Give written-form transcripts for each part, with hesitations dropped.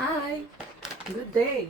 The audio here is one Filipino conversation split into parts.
Hi! Good day!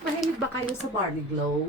Mahilig ba kayo sa Barley Glow?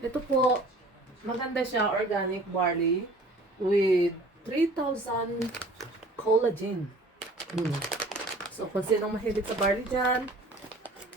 Ito po, maganda siya, organic barley with 3,000 collagen. Mm. So, kung sinong mahilig sa barley dyan,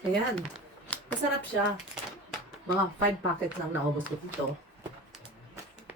ayan, masarap siya. Mga 5 packets lang naubos ko dito.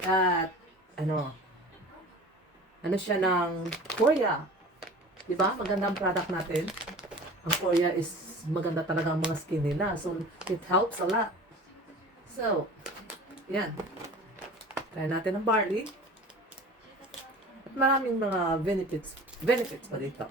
At, ano siya ng Korea. Diba? Magandang product natin. Ang Korea is maganda talaga ang mga skin nila. So, it helps a lot. So, yan. Try natin ang barley. At maraming mga benefits pa dito.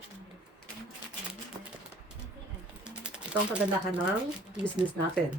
Ito ang kagandahan ng business natin.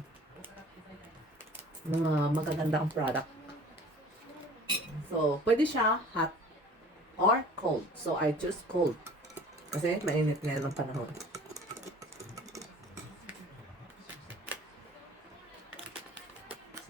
Mga magaganda ang product. So, pwede siya hot or cold. So, I choose cold. Kasi mainit ngayon ang panahon.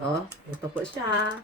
So, ito po siya.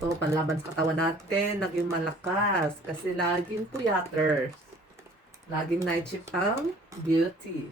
Ito, panlaban sa katawan natin, naging malakas. Kasi laging puyater. Laging night shift ang beauty.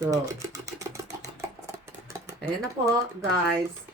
So, ayan na po, guys.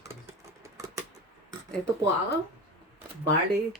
Ito po ang Barley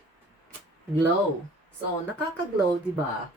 Glow. So, nakaka-glow, di ba?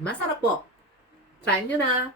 Masarap po. Try nyo na.